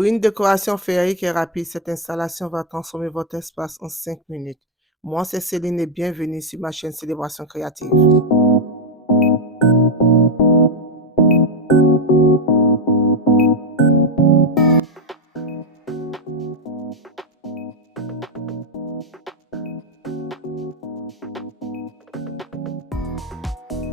Pour une décoration féerique et rapide, cette installation va transformer votre espace en 5 minutes. Moi, c'est Céline et bienvenue sur ma chaîne Célébration Créative.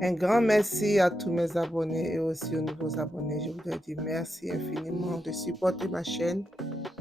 Un grand merci à tous mes abonnés et aussi aux nouveaux abonnés. Je voudrais dire merci infiniment de supporter ma chaîne.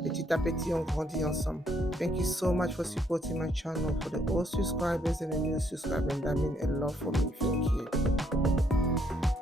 Petit à petit, on grandit ensemble. Thank you so much for supporting my channel. For the old subscribers and the new subscribers, that means a lot for me. Thank you.